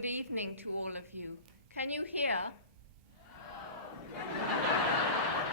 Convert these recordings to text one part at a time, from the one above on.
good evening to all of you. Can you hear? No.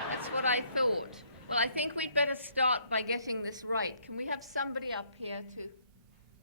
That's what I thought. Well, I think we'd better start by getting this right. Can we have somebody up here to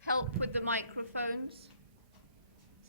help with the microphones?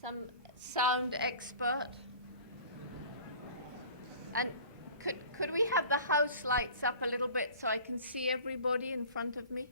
Some sound expert? And could we have the house lights up a little bit so I can see everybody in front of me?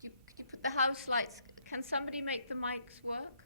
Could you put the house lights? Can somebody make the mics work?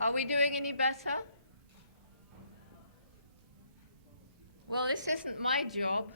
Are we doing any better? Well, this isn't my job.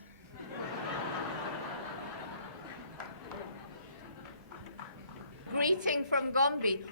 Greeting from Gombe.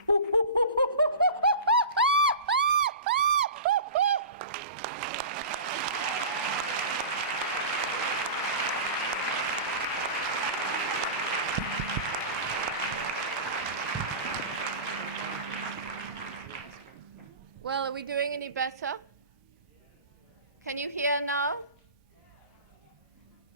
Well, are we doing any better? Can you hear now?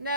No?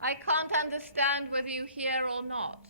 I can't understand whether you hear or not.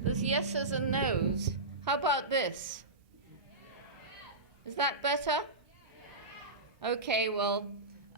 There's yeses and nos. How about this? Is that better? Okay, well,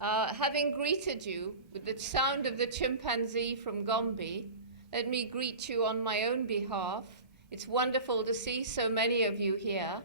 having greeted you with the sound of the chimpanzee from Gombe, let me greet you on my own behalf. It's wonderful to see so many of you here.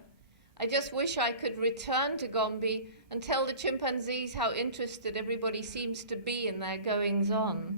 I just wish I could return to Gombe and tell the chimpanzees how interested everybody seems to be in their goings-on.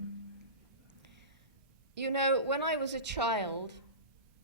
You know, when I was a child,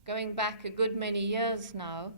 going back a good many years now,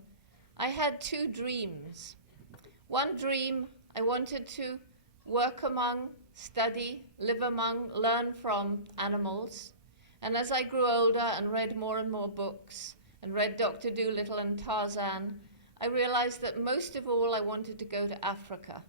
I had two dreams. One dream, I wanted to work among, study, live among, learn from animals. And as I grew older and read more and more books, and read Dr. Dolittle and Tarzan, I realized that most of all I wanted to go to Africa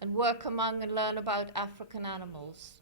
and work among and learn about African animals.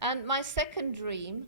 And my second dream,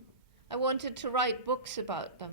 I wanted to write books about them.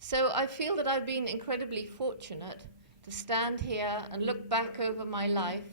So I feel that I've been incredibly fortunate to stand here and look back over my life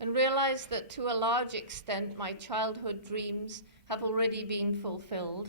and realize that to a large extent my childhood dreams have already been fulfilled.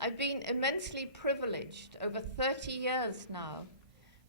I've been immensely privileged over 30 years now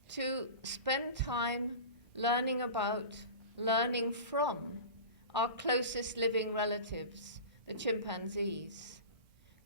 to spend time learning about, learning from our closest living relatives, the chimpanzees.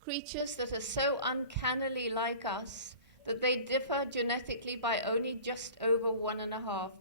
Creatures that are so uncannily like us that they differ genetically by only just over 1.5%.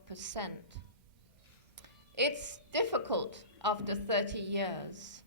It's difficult after 30 years,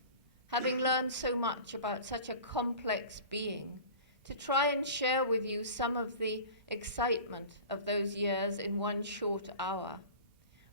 having learned so much about such a complex being, to try and share with you some of the excitement of those years in one short hour.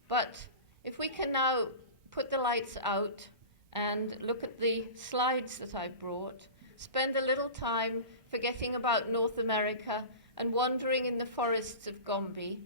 But if we can now put the lights out and look at the slides that I brought, spend a little time forgetting about North America and wandering in the forests of Gombe,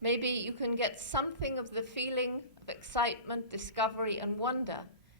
maybe you can get something of the feeling of excitement, discovery, and wonder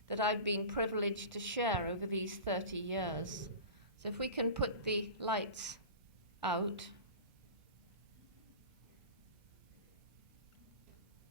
that I've been privileged to share over these 30 years. So if we can put the lights out,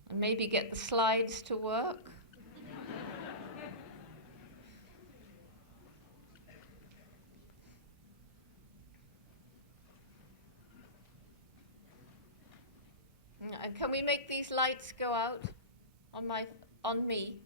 and maybe get the slides to work. And can we make these lights go out on me?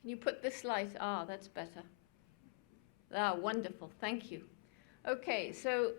Can you put this light? Ah, that's better. Ah, wonderful, thank you. Okay, so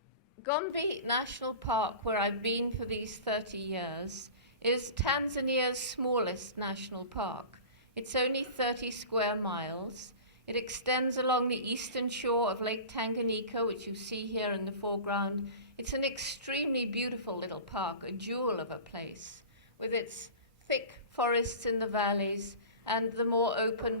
Gombe National Park, where I've been for these 30 years, is Tanzania's smallest national park. It's only 30 square miles. It extends along the eastern shore of Lake Tanganyika, which you see here in the foreground. It's an extremely beautiful little park, a jewel of a place, with its thick forests in the valleys and the more open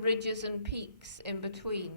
ridges and peaks in between.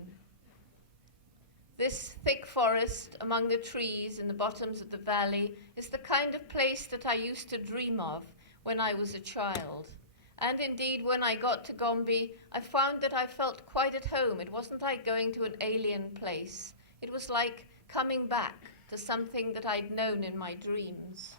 This thick forest among the trees in the bottoms of the valley is the kind of place that I used to dream of when I was a child. And indeed, when I got to Gombe, I found that I felt quite at home. It wasn't like going to an alien place. It was like coming back to something that I'd known in my dreams.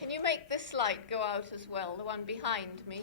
Can you make this light go out as well, the one behind me?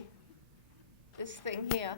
This thing here.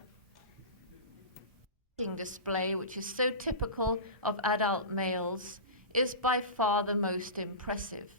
Display, which is so typical of adult males, is by far the most impressive.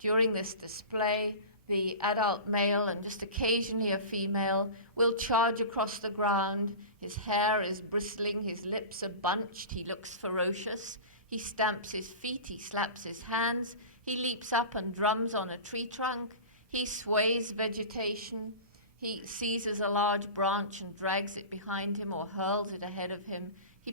During this display, the adult male and just occasionally a female will charge across the ground. His hair is bristling, his lips are bunched, he looks ferocious. He stamps his feet, he slaps his hands, he leaps up and drums on a tree trunk, he sways vegetation, he seizes a large branch and drags it behind him or hurls it ahead of him. He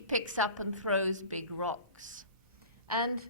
picks up and throws big rocks. And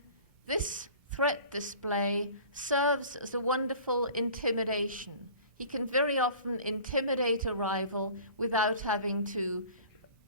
this threat display serves as a wonderful intimidation. He can very often intimidate a rival without having to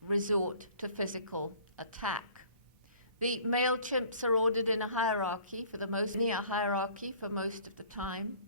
resort to physical attack. The male chimps are ordered in a hierarchy for most of the time.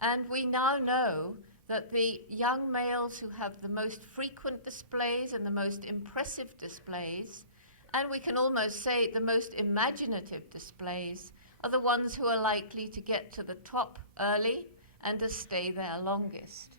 And we now know that the young males who have the most frequent displays and the most impressive displays, and we can almost say the most imaginative displays, are the ones who are likely to get to the top early and to stay there longest.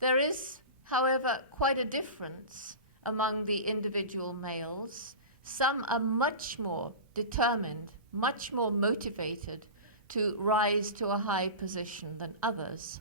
There is, however, quite a difference among the individual males. Some are much more determined, much more motivated to rise to a high position than others.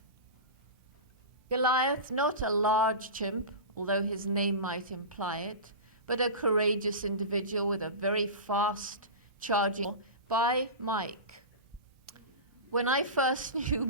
Goliath, not a large chimp, although his name might imply it, but a courageous individual with a very fast charging by Mike. When I first knew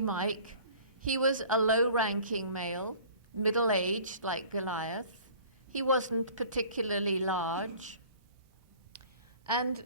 Mike, he was a low-ranking male, middle-aged like Goliath. He wasn't particularly large, and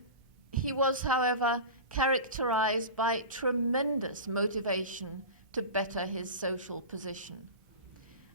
he was, however, characterized by tremendous motivation to better his social position.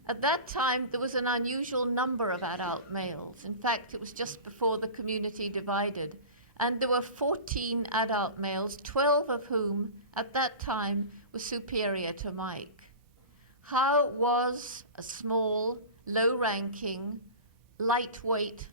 At that time, there was an unusual number of adult males. In fact, it was just before the community divided, and there were 14 adult males, 12 of whom at that time were superior to Mike. How was a small, low-ranking, lightweight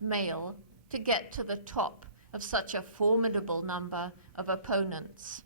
male to get to the top of such a formidable number of opponents?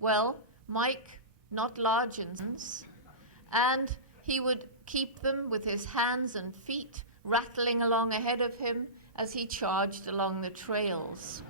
Well, Mike, not large in size, and he would keep them with his hands and feet rattling along ahead of him as he charged along the trails.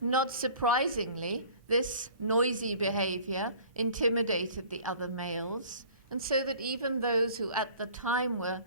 Not surprisingly, this noisy behavior intimidated the other males, and so that even those who at the time were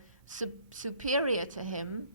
superior to him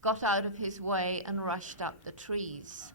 got out of his way and rushed up the trees.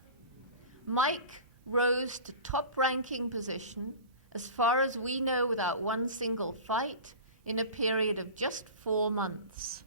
Mike rose to top-ranking position, as far as we know, without one single fight, in a period of just 4 months.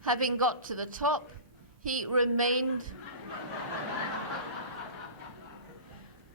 Having got to the top, he remained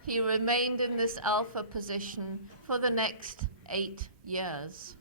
in this alpha position for the next 8 years.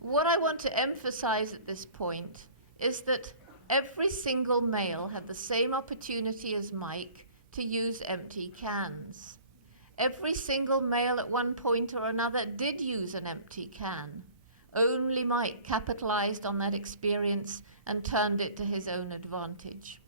What I want to emphasize at this point is that every single male had the same opportunity as Mike to use empty cans. Every single male at one point or another did use an empty can. Only Mike capitalized on that experience and turned it to his own advantage.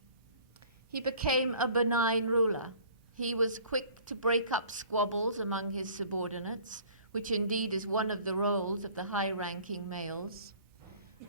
He became a benign ruler. He was quick to break up squabbles among his subordinates, which indeed is one of the roles of the high-ranking males.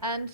And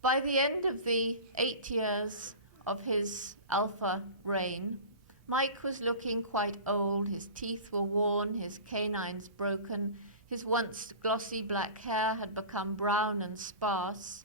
by the end of the 8 years of his alpha reign, Mike was looking quite old. His teeth were worn, his canines broken, his once glossy black hair had become brown and sparse,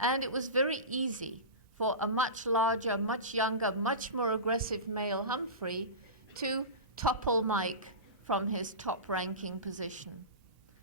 and it was very easy for a much larger, much younger, much more aggressive male Humphrey to topple Mike from his top-ranking position.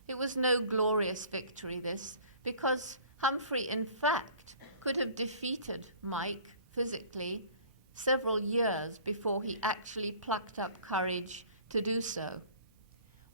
It was no glorious victory, this, because Humphrey, in fact, could have defeated Mike physically several years before he actually plucked up courage to do so.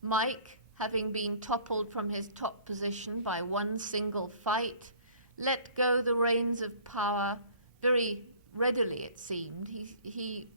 Mike, having been toppled from his top position by one single fight, let go the reins of power very readily, it seemed. He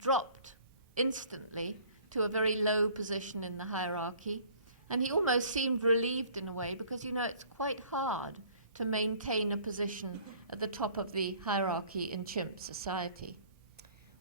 dropped instantly to a very low position in the hierarchy. And he almost seemed relieved in a way because, it's quite hard to maintain a position at the top of the hierarchy in chimp society.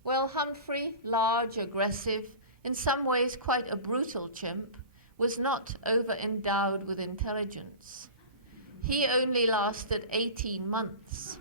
Well, Humphrey, large, aggressive, in some ways quite a brutal chimp, was not over-endowed with intelligence. He only lasted 18 months.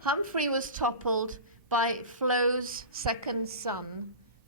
Humphrey was toppled by Flo's second son,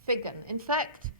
Figan. In fact,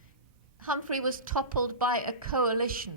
Humphrey was toppled by a coalition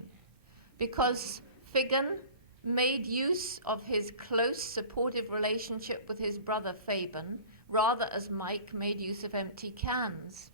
because Figan made use of his close, supportive relationship with his brother Faban, rather as Mike made use of empty cans.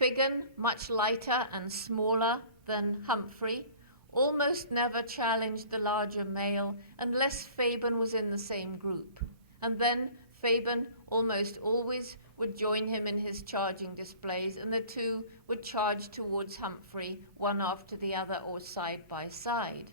Figan, much lighter and smaller than Humphrey, almost never challenged the larger male unless Faban was in the same group. And then Faban almost always would join him in his charging displays, and the two would charge towards Humphrey, one after the other or side by side.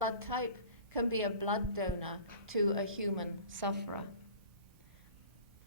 Blood type can be a blood donor to a human sufferer.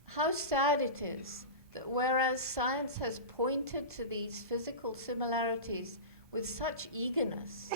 How sad it is that whereas science has pointed to these physical similarities with such eagerness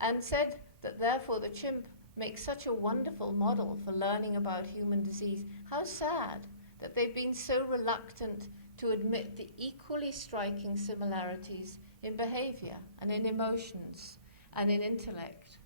and said that therefore the chimp makes such a wonderful model for learning about human disease, how sad that they've been so reluctant to admit the equally striking similarities in behavior and in emotions and in intellect.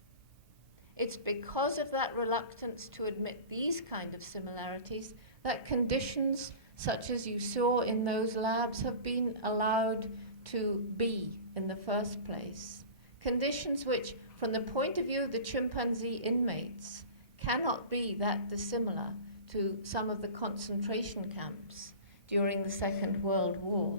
It's because of that reluctance to admit these kind of similarities that conditions such as you saw in those labs have been allowed to be in the first place. Conditions which, from the point of view of the chimpanzee inmates, cannot be that dissimilar to some of the concentration camps during the Second World War.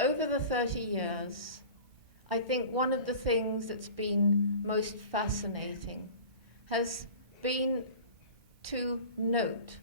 Over the 30 years, I think one of the things that's been most fascinating has been to note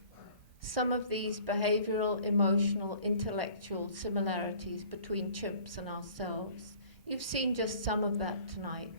some of these behavioral, emotional, intellectual similarities between chimps and ourselves. You've seen just some of that tonight.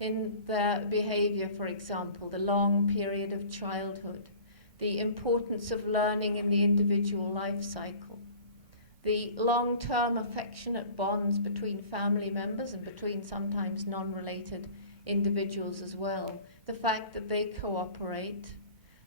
In their behavior, for example, the long period of childhood, the importance of learning in the individual life cycle, the long-term affectionate bonds between family members and between sometimes non-related individuals as well, the fact that they cooperate,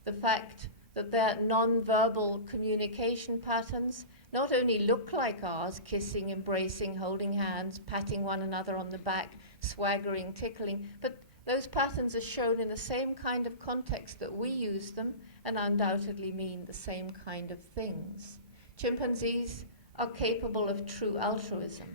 the fact that their non-verbal communication patterns not only look like ours, kissing, embracing, holding hands, patting one another on the back, swaggering, tickling, but those patterns are shown in the same kind of context that we use them and undoubtedly mean the same kind of things. Chimpanzees are capable of true altruism.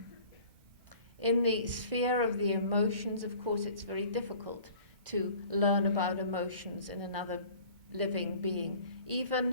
In the sphere of the emotions, of course, it's very difficult to learn about emotions in another living being. Even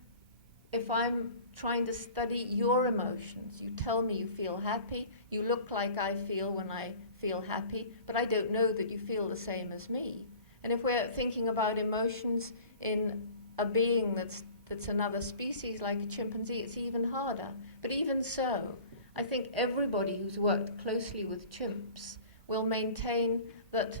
if I'm trying to study your emotions, you tell me you feel happy, you look like I feel when I feel happy, but I don't know that you feel the same as me. And if we're thinking about emotions in a being that's another species like a chimpanzee, it's even harder. But even so, I think everybody who's worked closely with chimps will maintain that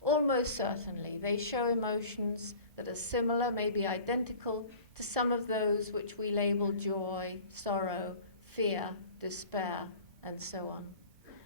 almost certainly they show emotions that are similar, maybe identical, to some of those which we label joy, sorrow, fear, despair, and so on.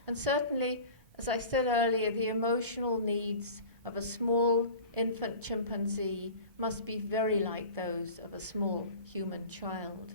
And certainly, as I said earlier, the emotional needs of a small infant chimpanzee must be very like those of a small human child.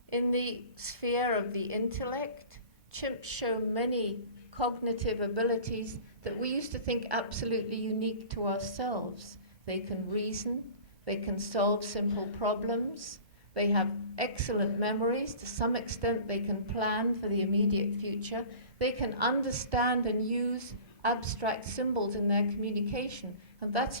In the sphere of the intellect, chimps show many cognitive abilities that we used to think absolutely unique to ourselves. They can reason, they can solve simple problems, they have excellent memories. To some extent, they can plan for the immediate future. They can understand and use abstract symbols in their communication, and that's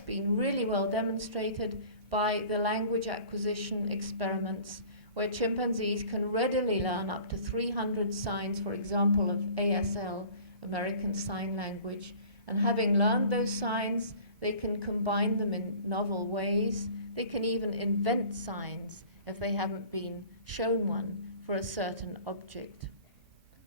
been really well demonstrated by the language acquisition experiments, where chimpanzees can readily learn up to 300 signs, for example, of ASL, American Sign Language, and having learned those signs, they can combine them in novel ways. They can even invent signs if they haven't been shown one for a certain object.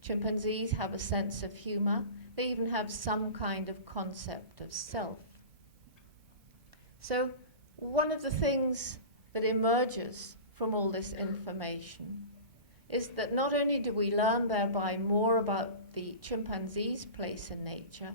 Chimpanzees have a sense of humor. They even have some kind of concept of self. So one of the things that emerges from all this information is that not only do we learn thereby more about the chimpanzee's place in nature,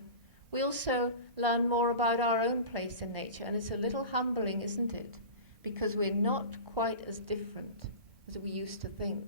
we also learn more about our own place in nature. And it's a little humbling, isn't it? Because we're not quite as different as we used to think.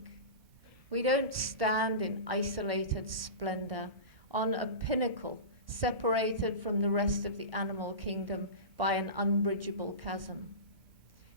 We don't stand in isolated splendor on a pinnacle separated from the rest of the animal kingdom by an unbridgeable chasm.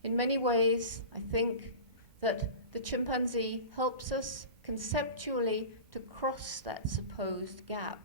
In many ways, I think that the chimpanzee helps us conceptually to cross that supposed gap.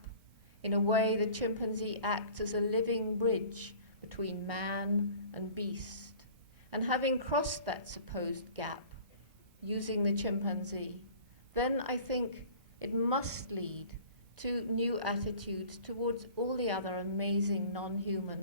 In a way, the chimpanzee acts as a living bridge between man and beast. And having crossed that supposed gap, using the chimpanzee, then I think it must lead to new attitudes towards all the other amazing non-human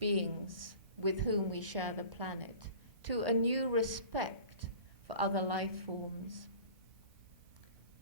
beings with whom we share the planet, to a new respect for other life forms.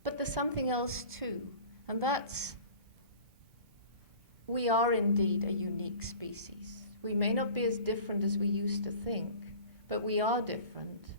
But there's something else too, and that's we are indeed a unique species. We may not be as different as we used to think, but we are different.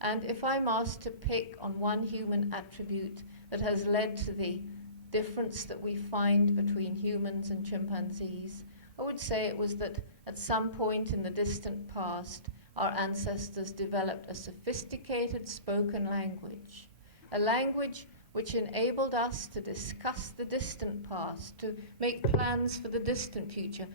And if I'm asked to pick on one human attribute that has led to the difference that we find between humans and chimpanzees, I would say it was that at some point in the distant past, our ancestors developed a sophisticated spoken language, a language which enabled us to discuss the distant past, to make plans for the distant future,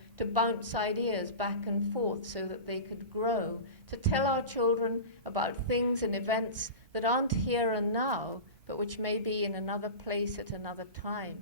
to bounce ideas back and forth so that they could grow, to tell our children about things and events that aren't here and now, but which may be in another place at another time.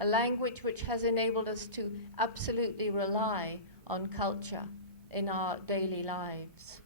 A language which has enabled us to absolutely rely on culture in our daily lives.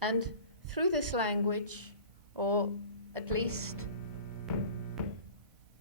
And through this language, or at least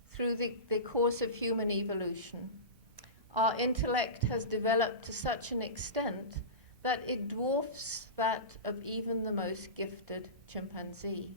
through the course of human evolution, our intellect has developed to such an extent that it dwarfs that of even the most gifted chimpanzee.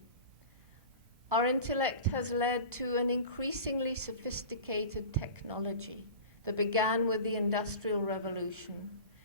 Our intellect has led to an increasingly sophisticated technology that began with the Industrial Revolution,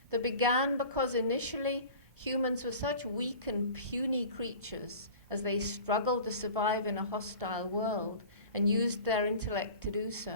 that began because initially humans were such weak and puny creatures as they struggled to survive in a hostile world and used their intellect to do so.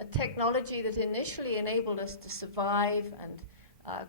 A technology that initially enabled us to survive and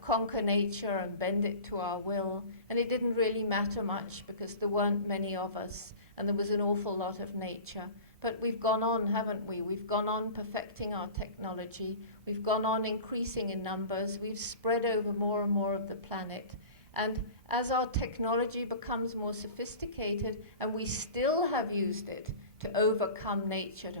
conquer nature and bend it to our will, and it didn't really matter much because there weren't many of us and there was an awful lot of nature. But we've gone on, haven't we? We've gone on perfecting our technology, we've gone on increasing in numbers, we've spread over more and more of the planet. And as our technology becomes more sophisticated, and we still have used it to overcome nature, to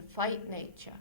fight nature,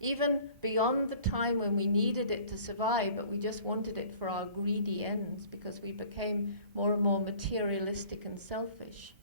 even beyond the time when we needed it to survive, but we just wanted it for our greedy ends because we became more and more materialistic and selfish,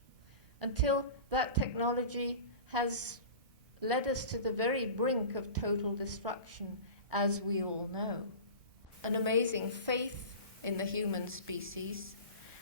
until that technology has led us to the very brink of total destruction, as we all know. An amazing faith in the human species.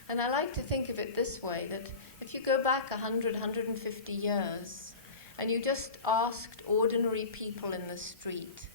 And I like to think of it this way, that if you go back 100, 150 years, and you just asked ordinary people in the street,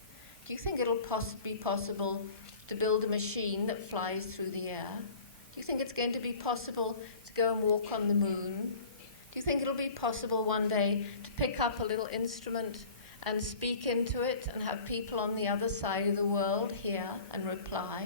do you think it'll be possible to build a machine that flies through the air? Do you think it's going to be possible to go and walk on the moon? Do you think it'll be possible one day to pick up a little instrument and speak into it and have people on the other side of the world hear and reply?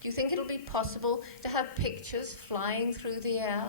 Do you think it'll be possible to have pictures flying through the air?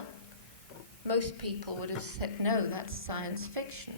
Most people would have said, no, that's science fiction.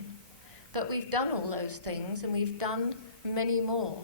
But we've done all those things, and we've done many more.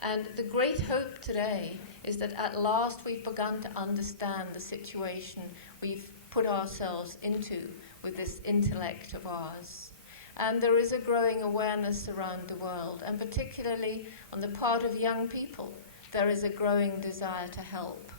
And the great hope today is that at last we've begun to understand the situation we've put ourselves into with this intellect of ours. And there is a growing awareness around the world, and particularly on the part of young people, there is a growing desire to help.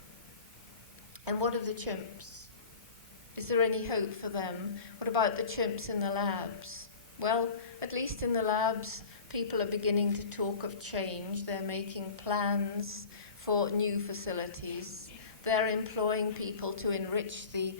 And what of the chimps? Is there any hope for them? What about the chimps in the labs? Well, at least in the labs, people are beginning to talk of change. They're making plans for new facilities. They're employing people to enrich the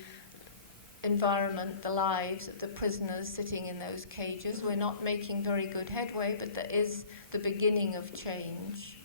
environment, the lives of the prisoners sitting in those cages. We're not making very good headway, but there is the beginning of change.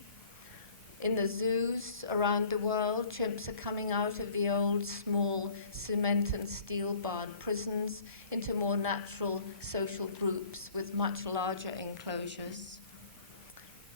In the zoos around the world, chimps are coming out of the old, small, cement and steel-barred prisons into more natural social groups with much larger enclosures.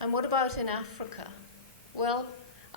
And what about in Africa? Well,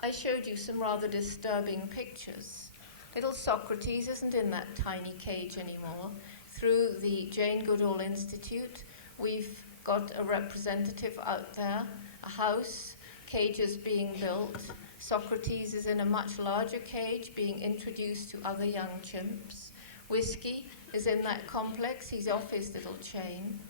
I showed you some rather disturbing pictures. Little Socrates isn't in that tiny cage anymore. Through the Jane Goodall Institute, we've got a representative out there, a house, cages being built. Socrates is in a much larger cage being introduced to other young chimps. Whiskey is in that complex, he's off his little chain.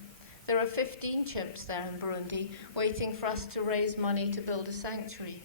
There are 15 chimps there in Burundi waiting for us to raise money to build a sanctuary.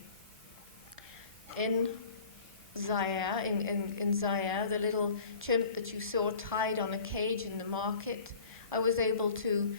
In Zaire, in Zaire, the little chimp that you saw tied on a cage in the market, I was able to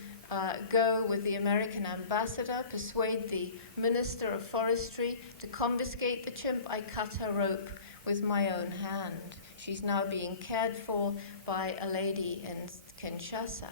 go with the American ambassador, persuade the Minister of Forestry to confiscate the chimp. I cut her rope with my own hand. She's now being cared for by a lady in Kinshasa.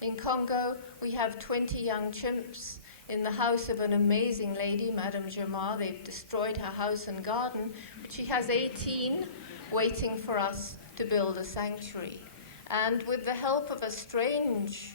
In Congo, we have 20 young chimps in the house of an amazing lady, Madame Jamar. They've destroyed her house and garden, but she has 18 waiting for us to build a sanctuary. And with the help of a strange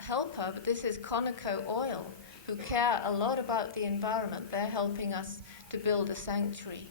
helper, but this is Conoco Oil, who care a lot about the environment, they're helping us to build a sanctuary.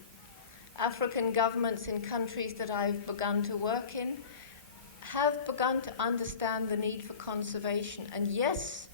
African governments in countries that I've begun to work in have begun to understand the need for conservation. And yes,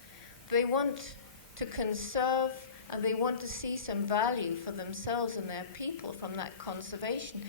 they want to conserve and they want to see some value for themselves and their people from that conservation.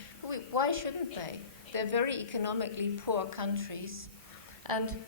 Why shouldn't they? They're very economically poor countries. And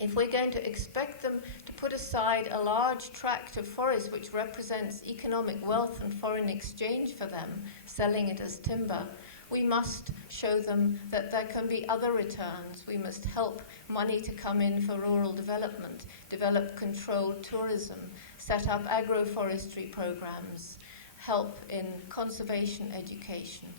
if we're going to expect them to put aside a large tract of forest which represents economic wealth and foreign exchange for them, selling it as timber, we must show them that there can be other returns. We must help money to come in for rural development, develop controlled tourism, set up agroforestry programs, help in conservation education.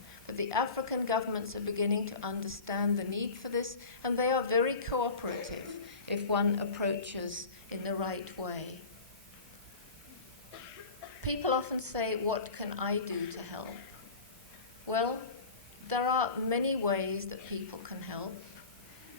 But the African governments are beginning to understand the need for this, and they are very cooperative if one approaches in the right way. People often say, what can I do to help? Well, there are many ways that people can help.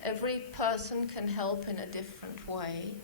Every person can help in a different way.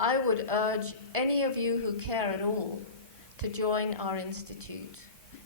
I would urge any of you who care at all to join our institute.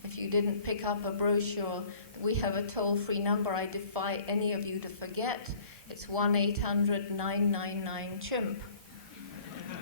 If you didn't pick up a brochure, we have a toll-free number I defy any of you to forget. It's 1-800-999-CHIMP.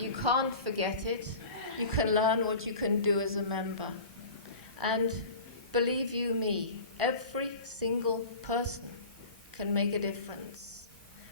You can't forget it. You can learn what you can do as a member. And believe you me, every single person can make a difference.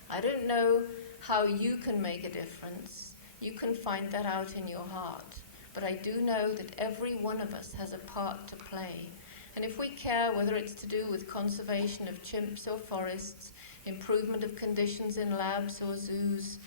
I don't know how you can make a difference. You can find that out in your heart. But I do know that every one of us has a part to play. And if we care, whether it's to do with conservation of chimps or forests, improvement of conditions in labs or zoos,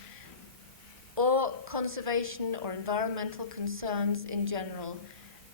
or conservation or environmental concerns in general,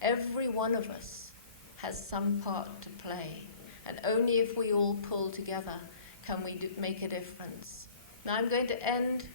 every one of us has some part to play. And only if we all pull together can we make a difference. Now I'm going to end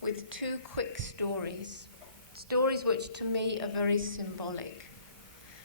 with two quick stories. Stories which to me are very symbolic.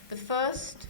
The first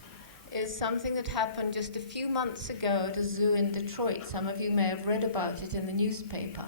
is something that happened just a few months ago at a zoo in Detroit. Some of you may have read about it in the newspaper.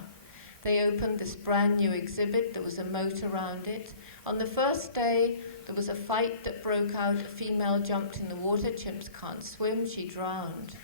They opened this brand new exhibit. There was a moat around it. On the first day, there was a fight that broke out. A female jumped in the water. Chimps can't swim. She drowned.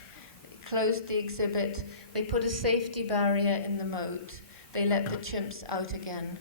They closed the exhibit. They put a safety barrier in the moat. They let the chimps out again.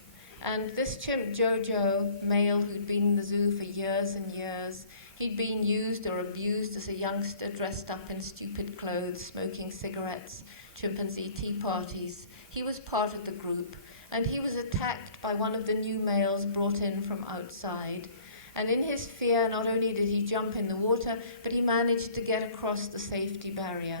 And this chimp, Jojo, male, who'd been in the zoo for years and years, he'd been used or abused as a youngster, dressed up in stupid clothes, smoking cigarettes, chimpanzee tea parties. He was part of the group, and he was attacked by one of the new males brought in from outside. And in his fear, not only did he jump in the water, but he managed to get across the safety barrier,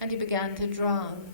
and he began to drown.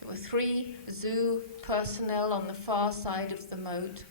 There were 3 zoo personnel on the far side of the moat.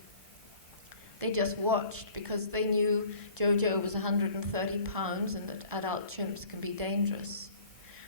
They just watched because they knew Jojo was 130 pounds and that adult chimps can be dangerous.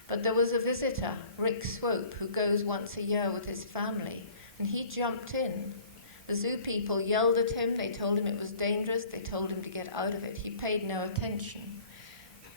But there was a visitor, Rick Swope, who goes once a year with his family, and he jumped in. The zoo people yelled at him, they told him it was dangerous, they told him to get out of it. He paid no attention.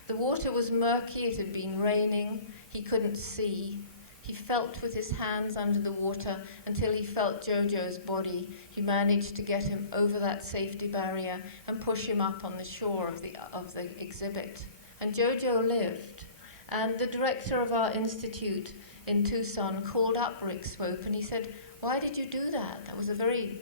The water was murky, it had been raining, he couldn't see. He felt with his hands under the water until he felt Jojo's body. He managed to get him over that safety barrier and push him up on the shore of the exhibit. And Jojo lived. And the director of our institute in Tucson called up Rick Swope and he said, "Why did you do that? That was a very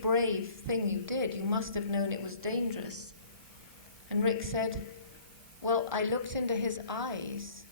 brave thing you did. You must have known it was dangerous." And Rick said, "Well, I looked into his eyes,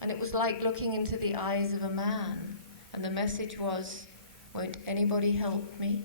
and it was like looking into the eyes of a man. And the message was, won't anybody help me?"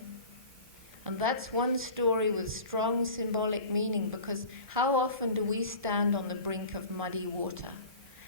And that's one story with strong symbolic meaning, because how often do we stand on the brink of muddy water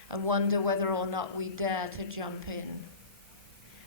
and wonder whether or not we dare to jump in?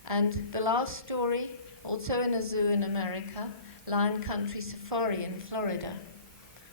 And the last story, also in a zoo in America, Lion Country Safari in Florida.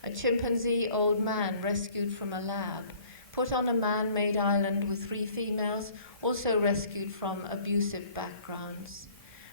A chimpanzee old man rescued from a lab, put on a man-made island with 3 females, also rescued from abusive backgrounds.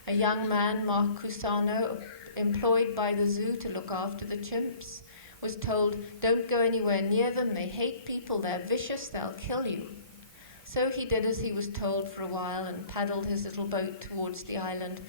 A young man, Mark Cusano, employed by the zoo to look after the chimps, was told, "Don't go anywhere near them, they hate people, they're vicious, they'll kill you." So he did as he was told for a while and paddled his little boat towards the island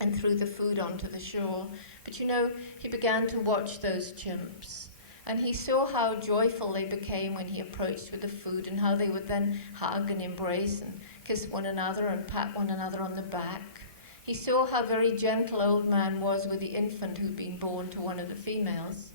and threw the food onto the shore. But you know, he began to watch those chimps, and he saw how joyful they became when he approached with the food, and how they would then hug and embrace and kiss one another and pat one another on the back. He saw how very gentle old man was with the infant who'd been born to one of the females.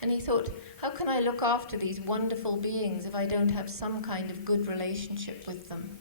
And he thought, how can I look after these wonderful beings if I don't have some kind of good relationship with them?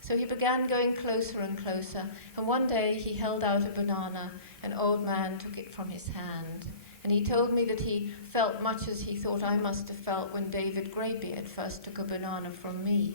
So he began going closer and closer, and one day he held out a banana. An old man took it from his hand, and he told me that he felt much as he thought I must have felt when David Greybeard first took a banana from me.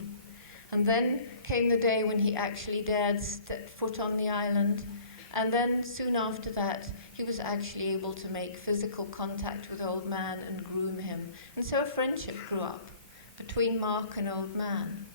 And then came the day when he actually dared step foot on the island, and then soon after that he was actually able to make physical contact with old man and groom him. And so a friendship grew up between Mark and old man.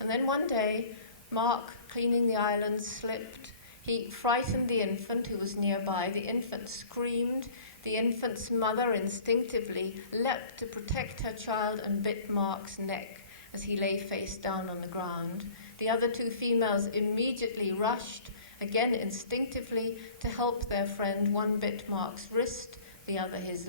And then one day, Mark, cleaning the island, slipped. He frightened the infant who was nearby. The infant screamed. The infant's mother instinctively leapt to protect her child and bit Mark's neck as he lay face down on the ground. The other 2 females immediately rushed, again instinctively, to help their friend. One bit Mark's wrist, the other his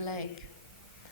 leg.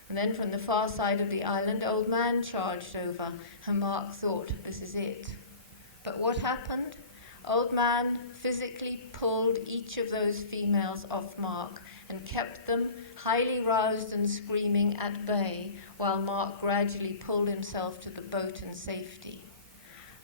And then from the far side of the island, old man charged over, and Mark thought, this is it. But what happened? Old man physically pulled each of those females off Mark and kept them highly roused and screaming at bay, while Mark gradually pulled himself to the boat in safety.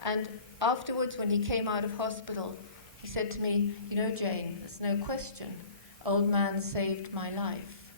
And afterwards, when he came out of hospital, he said to me, "You know, Jane, there's no question, old man saved my life."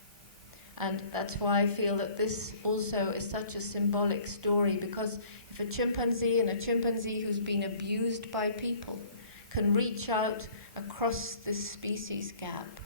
And that's why I feel that this also is such a symbolic story, because if a chimpanzee who's been abused by people can reach out across this species gap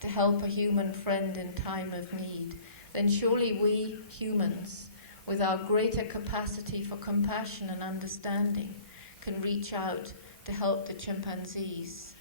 to help a human friend in time of need, then surely we humans, with our greater capacity for compassion and understanding, can reach out to help the chimpanzees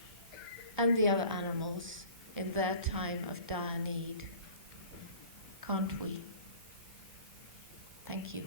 and the other animals in their time of dire need. Can't we? Thank you.